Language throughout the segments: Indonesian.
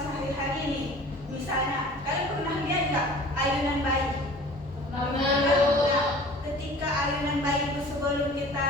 sehari-hari nih. Misalnya, kalian pernah lihat nggak ayunan bayi? Ketika ayunan bayi itu sebelum kita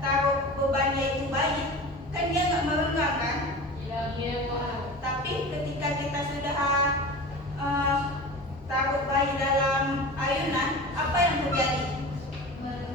taruh bebannya itu bayi, kan dia nggak merenggang kan? Iya. Tapi ketika kita sudah taruh bayi dalam ayunan, apa yang terjadi?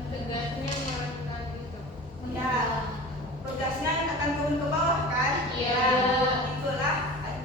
Tegasnya merenggang gitu. Ya, pegasnya akan turun ke bawah kan? Iya. Itulah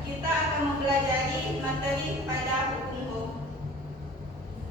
kita akan mempelajari materi pada hukum.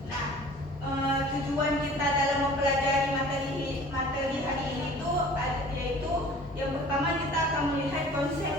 Nah, tujuan kita dalam mempelajari materi hari ini itu yaitu yang pertama kita akan melihat konsep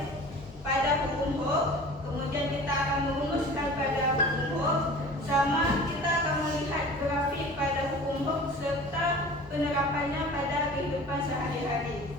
pada hukum HOK, kemudian kita akan merumuskan pada hukum HOK, sama kita akan melihat grafik pada hukum HOK serta penerapannya pada kehidupan sehari-hari.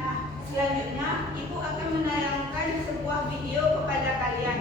Nah, selanjutnya Ibu akan menayangkan sebuah video kepada kalian.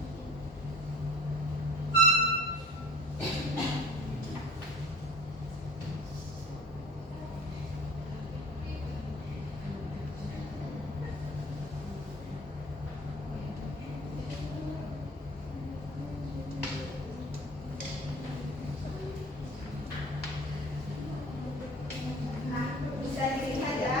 Nah, bisa dilihat ya.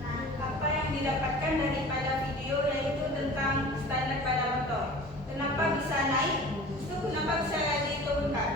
Nah, apa yang didapatkan daripada video yaitu tentang standar pada motor. Kenapa bisa naik? Itu kenapa bisa diturunkan?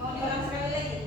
Mau diulang sekali lagi?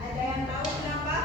Ada yang tahu kenapa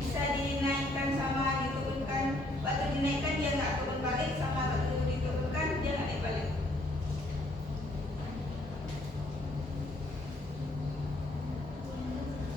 bisa dinaikkan sama diturunkan? Waktu dinaikkan dia nggak turun balik, sama waktu diturunkan dia nggak naik balik.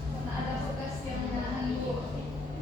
Karena ada bekas yang menahan ibu.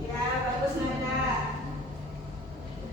Ya, bagus Nanda.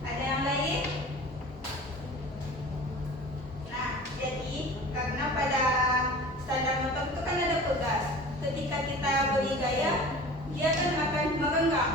Ada yang lain? Nah, jadi karena pada standar motor itu kan ada pegas. Ketika kita beri gaya, dia kan akan merenggang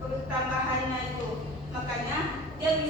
pertambahannya itu. Makanya dia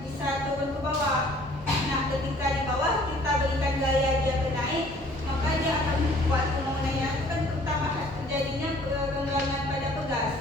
bisa turun ke bawah. Nah, ketika di bawah kita berikan gaya dia ke naik, maka dia akan waktu mau naiknya itu kan pertambahan terjadinya perenggangan pada pegas.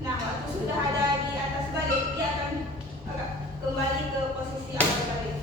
Nah, waktu sudah ada di atas balik, dia akan kembali ke posisi awal balik.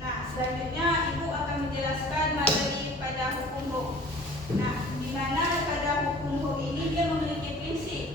Nah, selanjutnya Ibu akan menjelaskan materi pada hukum HOK. Nah, di mana pada hukum HOK ini dia memiliki prinsip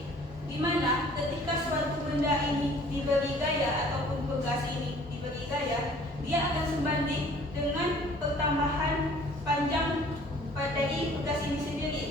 di mana ketika suatu benda ini diberi gaya ataupun pegas ini diberi gaya, dia akan sebanding dengan pertambahan panjang dari pegas ini sendiri.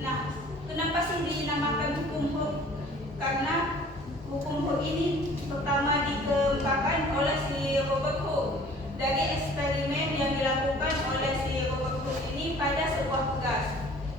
Nah, kenapa sih dinamakan hukum HOK? Karena hukum HOK ini pertama dikembangkan oleh si Robert Hooke dari eksperimen yang dilakukan oleh si Robert Hooke ini pada sebuah pegas,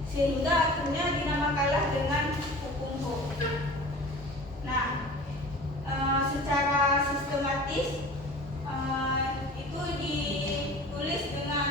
sehingga akhirnya dinamakanlah dengan hukum Hooke. Nah, secara sistematis itu ditulis dengan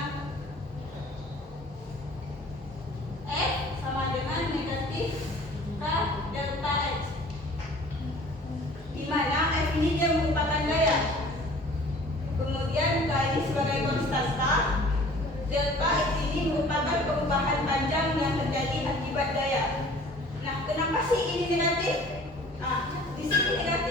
F sama dengan negatif K delta X.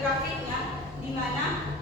grafiknya, di mana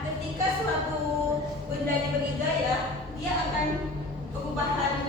ketika suatu benda diberi gaya, dia akan perubahan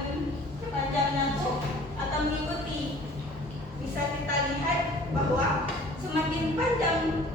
panjangnya itu akan mengikuti. Bisa kita lihat bahwa semakin panjang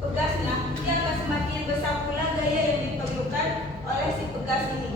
pegasnya, dia akan semakin besar pula gaya yang diperlukan oleh si pegas ini.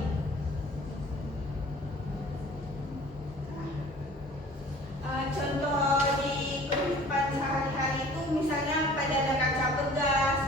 Contoh di kehidupan sehari-hari itu misalnya pada ada kaca pegas,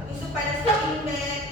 habis itu pada steering bed,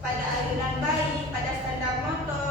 pada ayunan bayi, pada standar motor,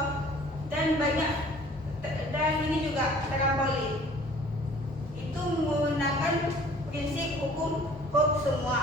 dan banyak, dan ini juga trampolin. Itu menggunakan prinsip hukum Hooke semua.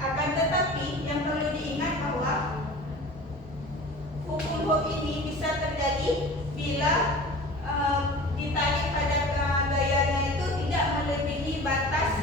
Akan tetapi yang perlu diingat bahwa hukum Hooke ini bisa terjadi bila ditarik pada gayanya itu tidak melebihi batas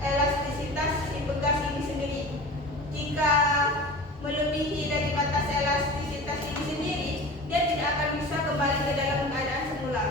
elastisitas si pegas ini sendiri. Jika melebihi dari batas elastisitas ini sendiri, dia tidak akan bisa kembali ke dalam keadaan semula.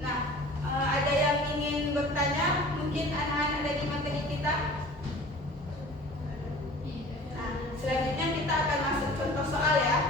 Nah, ada yang ingin bertanya? Mungkin anak-anak dari materi kita. Nah, selanjutnya kita akan masuk contoh soal ya.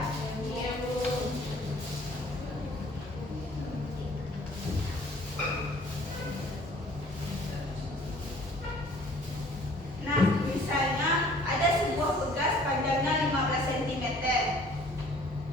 Nah, misalnya ada sebuah pegas panjangnya 15 cm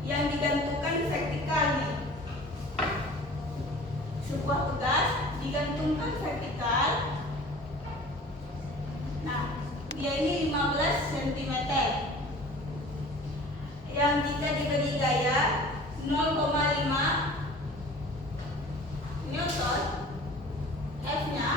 yang digantungkan vertikal nih. Sebuah pegas digantungkan vertikal. Nah, dia ini 15 cm yang jika diberi gaya 0,5 Newton F-nya,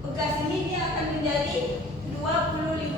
pegas ini dia akan menjadi 25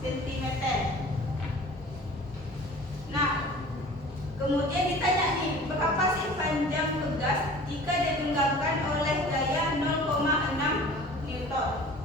cm. Nah, kemudian ditanya nih, berapa sih panjang pegas jika digenggamkan oleh gaya 0,6 Newton?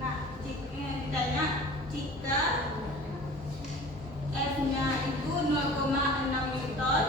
Nah, ditanya jika F-nya itu 0,6 Newton,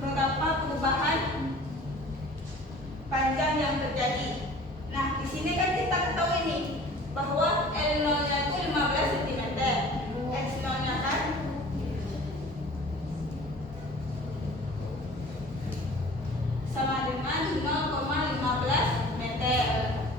berapa perubahan panjang yang terjadi? Nah, di sini kan kita ketahui nih bahwa L0-nya itu 15 cm, X0-nya kan sama dengan 0,15 meter.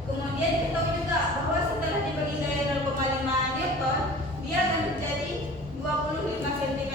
Kemudian kita tahu juga bahwa setelah diberi gaya 0,5 Newton, dia akan menjadi 25 cm,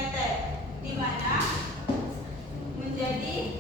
di mana menjadi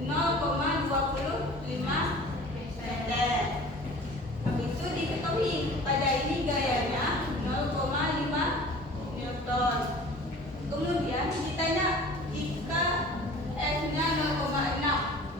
0,25 meter. Habis itu diketahui pada ini gayanya 0,5 Newton. Kemudian ditanya jika F-nya 0,6,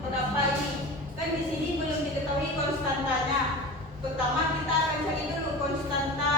berapa ini? Kan di sini belum diketahui konstantanya. Pertama kita akan cari dulu konstanta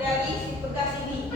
dari si pegas ini,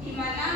di mana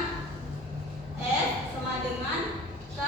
F sama dengan K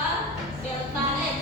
delta X.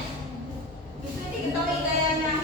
Itu diketahui gayanya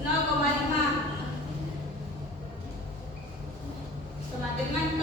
0,5 sama dengan K.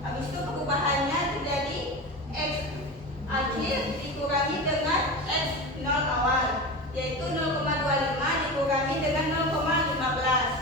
Habis itu perubahannya jadi X akhir dikurangi dengan X 0 awal, yaitu 0,25 dikurangi dengan 0,15.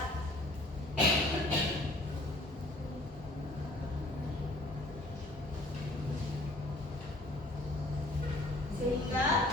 Sehingga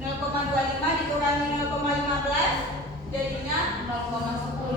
0,25 dikurangi 0,15 jadinya 0,10.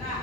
Nah,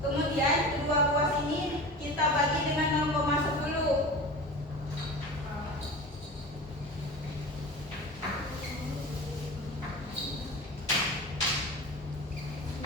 kemudian kedua ruas ini kita bagi dengan 0,10.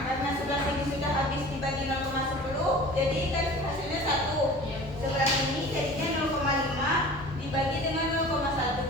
Karena sebelah sini sudah habis dibagi 0,10 jadi kan hasilnya 1. Iya, Bu. Sebelah ini jadinya 0,5 dibagi dengan 0,1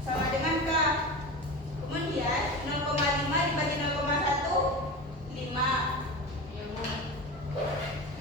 sama dengan K. Kemudian 0,5 dibagi 0,1 5. Iya, Bu.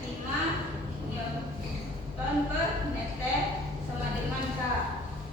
5 newton per meter sama dengan K.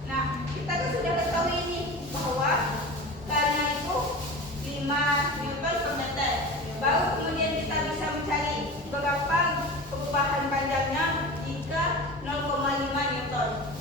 Nah, kita kan sudah ketahui ini bahwa K-nya itu 5 newton per meter. Baru kemudian kita bisa mencari berapa perubahan panjangnya jika 0,5 newton.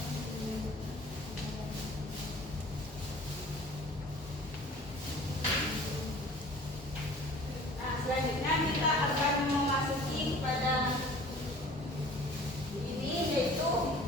Nah, selanjutnya kita akan memasuki pada ini yaitu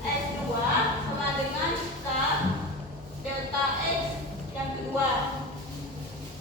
S2 sama dengan K delta X yang kedua.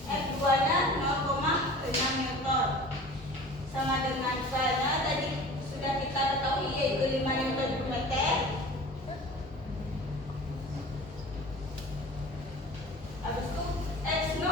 F2 nya 0,6 newton sama dengan K nya tadi sudah kita ketahui yaitu 5 newton per meter. Habis itu X0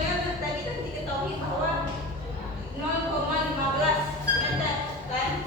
nya tadi kan diketahui bahwa 0,15 meter kan,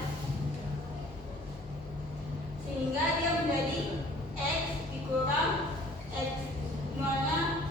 sehingga dia menjadi X dikurang X0 nya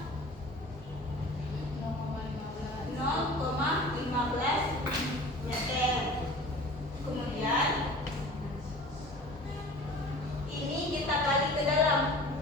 0,15 meter. Kemudian ini kita kali ke dalam,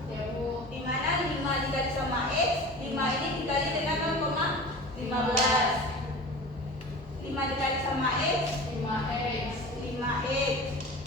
Iya, Bu. di mana 5 dikali sama X, 5 ini dikali dengan 0,15. 5 dikali sama X 5X. 5X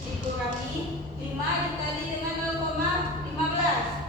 dikurangi 5 dikali dengan 0,15.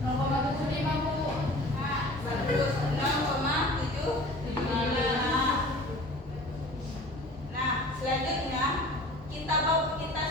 0,75, Bu. Nah, bagus 0,75. Nah, selanjutnya kita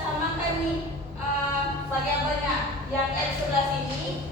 samakan nih variabelnya. Yang X sebelah sini,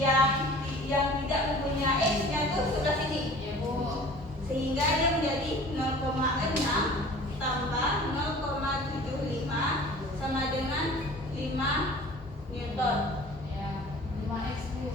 yang tidak mempunyai X-nya itu sebelah sini. Iya, Bu. Sehingga dia menjadi 0,6 tambah 0,75 sama dengan 5 newton. Ya, 5X, Bu.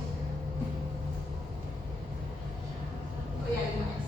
Oh ya, 5x.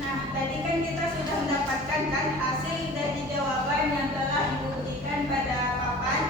Nah, tadi kan kita sudah mendapatkan kan hasil dari jawaban yang telah Ibu berikan pada papan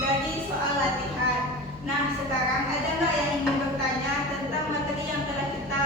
dari soal latihan. Nah, sekarang ada nggak yang ingin bertanya tentang materi yang telah kita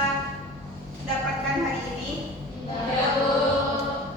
dapatkan hari ini? Iya, Bu.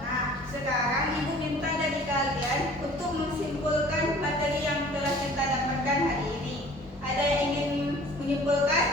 Nah, sekarang Ibu minta dari kalian untuk menyimpulkan materi yang telah kita dapatkan hari ini. Ada yang ingin menyimpulkan?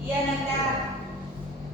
Iya, Nanda.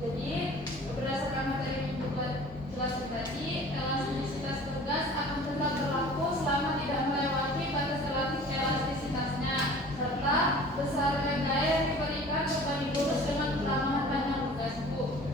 Jadi, berdasarkan materi yang kita jelaskan tadi, elastisitas bergas akan tetap berlaku selama tidak melewati batas elastisitasnya, serta besarnya daya yang diberikan berbanding lurus dengan ketambahan panjang bergas, Bu.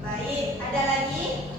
Baik, ada lagi?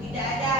Tidak ada.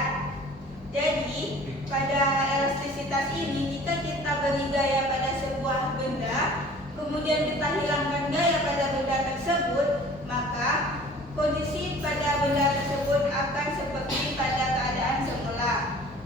Jadi, pada elastisitas ini, jika kita beri gaya pada sebuah benda, kemudian kita hilangkan gaya pada benda tersebut, maka kondisi pada benda tersebut akan seperti pada keadaan semula.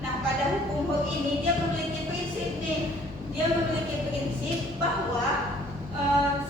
Nah, pada hukum Hooke ini dia memiliki prinsip nih. Dia memiliki prinsip bahwa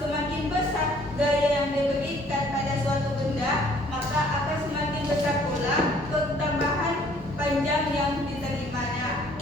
semakin besar gaya yang diberikan pada suatu benda, maka akan semakin besar pula ketambahan panjang yang diterimanya.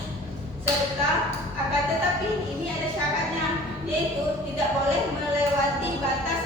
Serta akan tetapi ini ada syaratnya, yaitu tidak boleh melewati batas